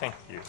Thank you.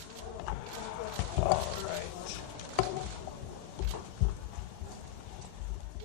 All right.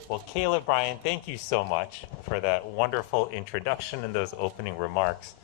Well, Kayla, Brian, thank you so much for that wonderful introduction and those opening remarks.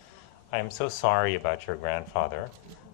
I am so sorry about your grandfather.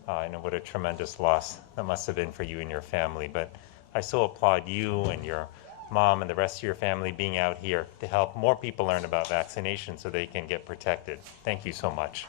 I know what a tremendous loss that must have been for you and your family, but I so applaud you and your mom and the rest of your family being out here to help more people learn about vaccination so they can get protected. Thank you so much.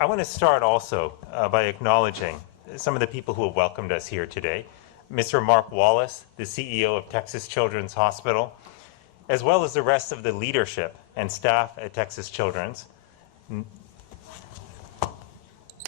I want to start also by acknowledging some of the people who have welcomed us here today. Mr. Mark Wallace, the CEO of Texas Children's Hospital, as well as the rest of the leadership and staff at Texas Children's,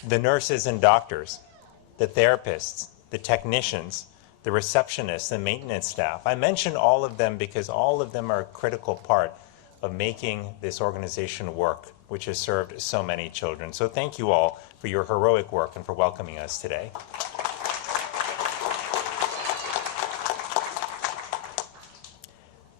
the nurses and doctors, the therapists, the technicians, the receptionists, the maintenance staff. I mention all of them because all of them are a critical part of making this organization work, which has served so many children. So thank you all for your heroic work and for welcoming us today.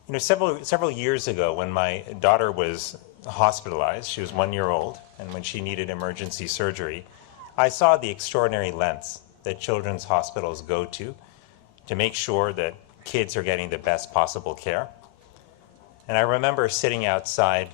You know, several years ago, when my daughter was hospitalized, she was 1 year old, and when she needed emergency surgery, I saw the extraordinary lengths that children's hospitals go to make sure that kids are getting the best possible care. And I remember sitting outside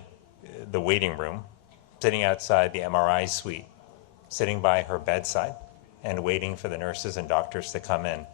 the waiting room, sitting outside the MRI suite, sitting by her bedside and waiting for the nurses and doctors to come in.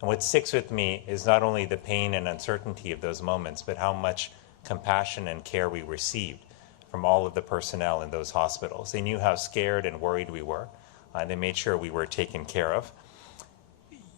And what sticks with me is not only the pain and uncertainty of those moments, but how much compassion and care we received from all of the personnel in those hospitals. They knew how scared and worried we were, and they made sure we were taken care of.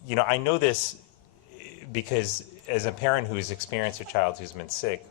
You know, I know this because as a parent who's experienced a child who's been sick,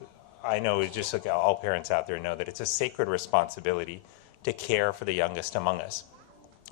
I know, just like all parents out there know, that it's a sacred responsibility to care for the youngest among us.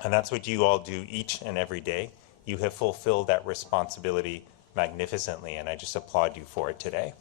And that's what you all do each and every day. You have fulfilled that responsibility magnificently, and I just applaud you for it today.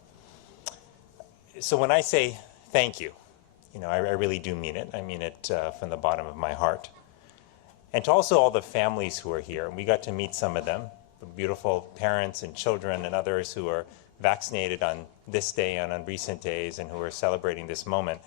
So when I say thank you, you know, I really do mean it. I mean it from the bottom of my heart. And to also all the families who are here, and we got to meet some of them, the beautiful parents and children and others who are vaccinated on this day and on recent days and who are celebrating this moment.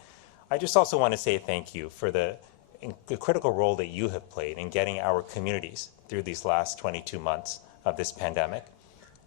I just also want to say thank you for the critical role that you have played in getting our communities through these last 22 months of this pandemic.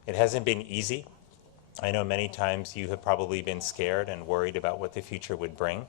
It hasn't been easy. I know many times you have probably been scared and worried about what the future would bring,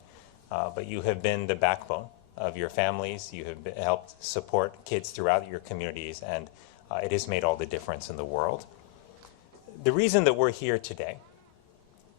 but you have been the backbone of your families. You have helped support kids throughout your communities, and it has made all the difference in the world. The reason that we're here today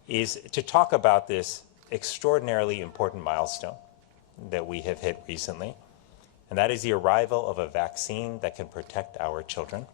is to talk about this extraordinarily important milestone that we have hit recently, and that is the arrival of a vaccine that can protect our children.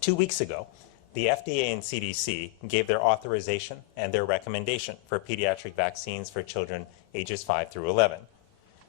2 weeks ago, the FDA and CDC gave their authorization and their recommendation for pediatric vaccines for children ages 5 through 11.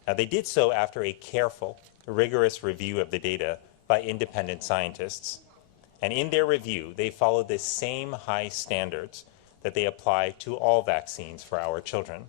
Now, they did so after a careful, rigorous review of the data by independent scientists. And in their review, they followed the same high standards that they apply to all vaccines for our children.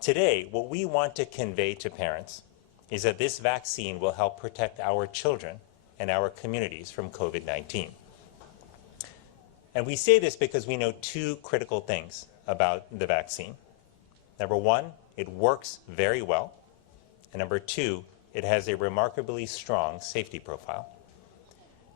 Today, what we want to convey to parents is that this vaccine will help protect our children and our communities from COVID-19. And we say this because we know two critical things about the vaccine. Number one, it works very well. And number two, it has a remarkably strong safety profile.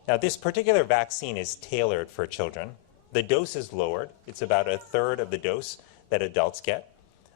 Now, this particular vaccine is tailored for children. The dose is lowered. It's about a third of the dose that adults get.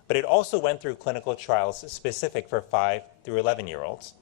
But it also went through clinical trials specific for 5 through 11-year-olds.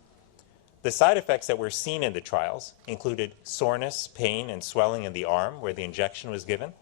The side effects that were seen in the trials included soreness, pain, and swelling in the arm where the injection was given,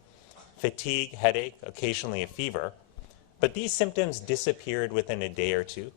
fatigue, headache, occasionally a fever. But these symptoms disappeared within a day or two,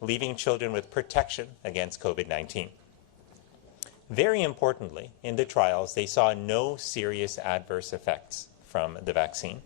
leaving children with protection against COVID-19. Very importantly, in the trials, they saw no serious adverse effects from the vaccine.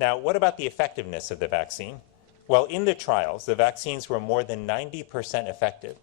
Now, what about the effectiveness of the vaccine? Well, in the trials, the vaccines were more than 90% effective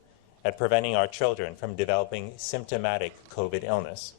at preventing our children from developing symptomatic COVID illness.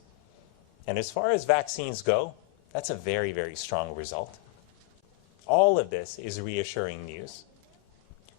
And as far as vaccines go, that's a very, very strong result. All of this is reassuring news.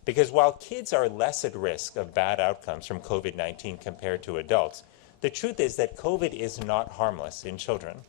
Because while kids are less at risk of bad outcomes from COVID-19 compared to adults, the truth is that COVID is not harmless in children.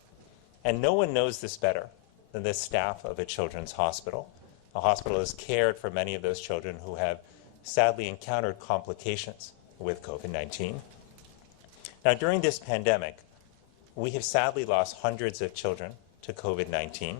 And no one knows this better than the staff of a children's hospital. A hospital has cared for many of those children who have sadly encountered complications with COVID-19. Now, during this pandemic, we have sadly lost hundreds of children to COVID-19.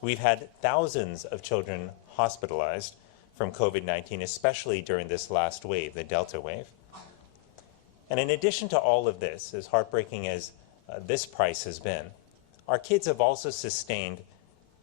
We've had thousands of children hospitalized from COVID-19, especially during this last wave, the Delta wave. And in addition to all of this, as heartbreaking as this price has been, our kids have also sustained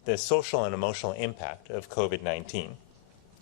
the social and emotional impact of COVID-19.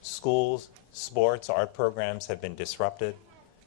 Schools, sports, art programs have been disrupted.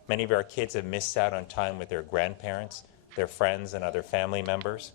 Many of our kids have missed out on time with their grandparents, their friends, and other family members.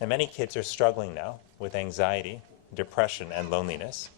And many kids are struggling now with anxiety, depression, and loneliness.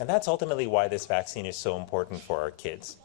And that's ultimately why this vaccine is so important for our kids.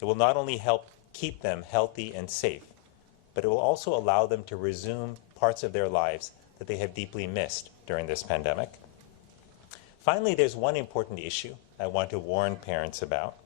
It will not only help keep them healthy and safe, but it will also allow them to resume parts of their lives that they have deeply missed during this pandemic. Finally, there's one important issue I want to warn parents about,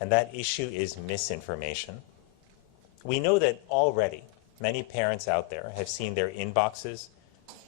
and that issue is misinformation. We know that already many parents out there have seen their inboxes,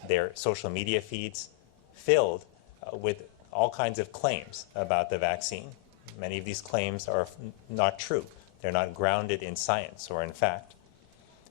their social media feeds filled with all kinds of claims about the vaccine. Many of these claims are not true. They're not grounded in science or in fact.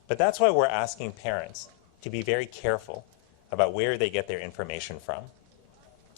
But that's why we're asking parents to be very careful about where they get their information from.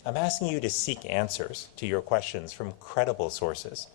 I'm asking you to seek answers to your questions from credible sources,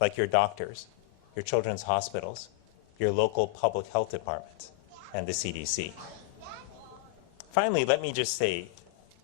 like your doctors, your children's hospitals, your local public health departments, and the CDC. Finally, let me just say,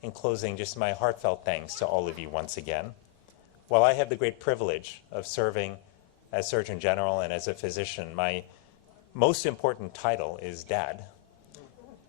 in closing, just my heartfelt thanks to all of you once again. While I have the great privilege of serving as Surgeon General and as a physician, my most important title is Dad.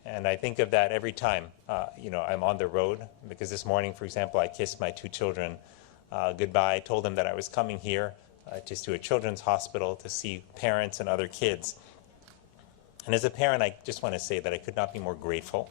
And I think of that every time I'm on the road, because this morning, for example, I kissed my two children goodbye, told them that I was coming here just to a children's hospital to see parents and other kids. And as a parent, I just want to say that I could not be more grateful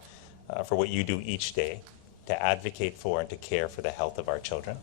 for what you do each day to advocate for and to care for the health of our children.